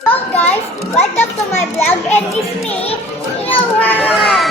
Hello guys, welcome to my vlog and it's me, Ilhan!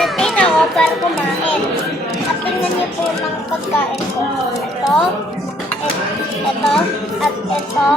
Nandito ako para kumain. At tingnan niyo po yung mga pagkain ko. Ito, at ito.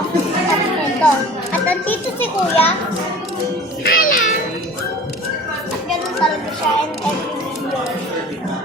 At nandito si Kuya. Hala! At ganun talaga siya in every video.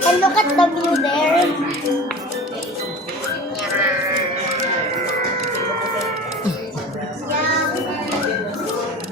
And look at the view there.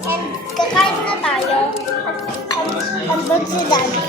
And kakain na tayo. At andun si Daddy.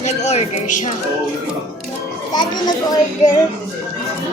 Nag-order siya. Daddy nag-order.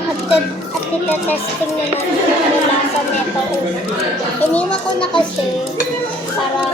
At ita-testing na natin yung lasa nito. Iniwan ko na kasi para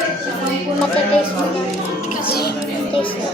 matitaste mo na. Taste mo.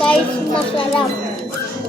Guys, masarap.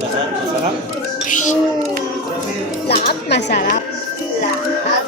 Masarap? Lahat masarap. Lahat.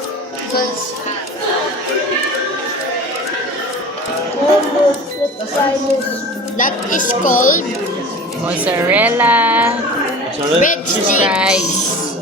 Let's try this. That is called Mozzarella breadstick. fries.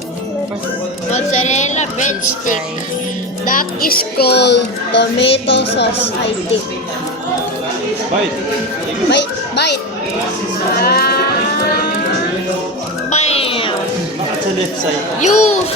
Mozzarella breadstick. That is called tomato sauce, I think. Bite. Bite. Bam! Bakit sa left side? Use!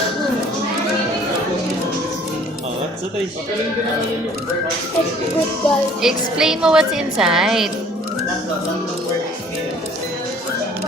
Oh, what's the taste? It's good, guys. Explain mo what's inside.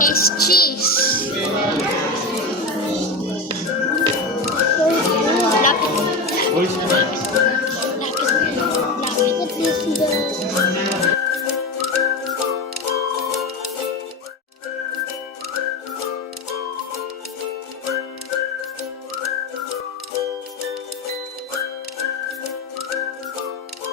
Is cheese. Lapit. Voice mo. Look at this, guys.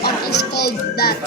What is called that?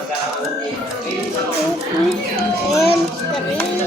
And cream.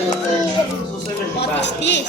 What is this?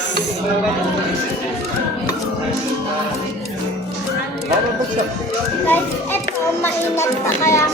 Guys, eto, mainat pa kaya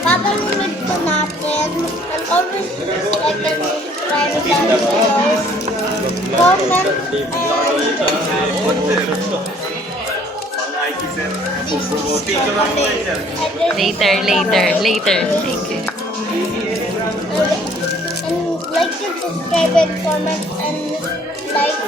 papalimid po natin. And always like and subscribe down below. Comment Later. Thank you. And like and subscribe and comment and like.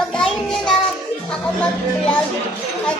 Pag ayaw niyo na ako mag-vlog at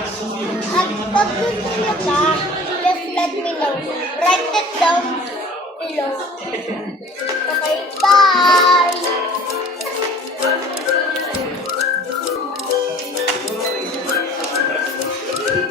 pag gusto niyo pa, just let me know. Write it down below. Okay, bye!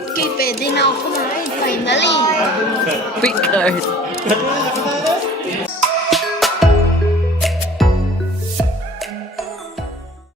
Okay, pwede na ako kumain. Finally. Quick card.